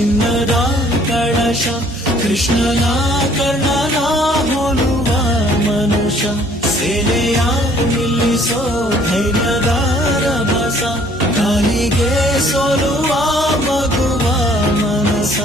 ಚಿನ್ನದ ಕಳಶ ಕೃಷ್ಣನ ಕರ್ಣನ ಹೋಲುವ ಮನುಷ್ಯ ಸೇನೆಯ ನಿಲ್ಲಿಸೋ ಧೈರ್ಯದ ರಭಸ ಕಾಲಿಗೆ ಸೋಲುವ ಮಗುವ ಮನಸ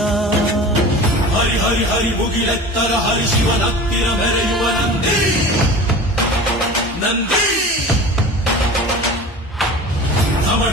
ಹರಿ ಹರಿ ಹರಿ ಮುಗಿಲೆತ್ತರ ಹರಿ ಶಿವನತ್ತಿರ ಮೆರೆಯುವ ನಂದಿ ನಂದಿ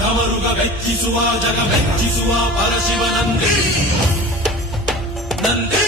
ಢಮರುಗ ಮೆಚ್ಚಿಸುವ ಜಗ ಮೆಚ್ಚಿಸುವ ಪರಶಿವ ನಂದಿ ನಂದಿ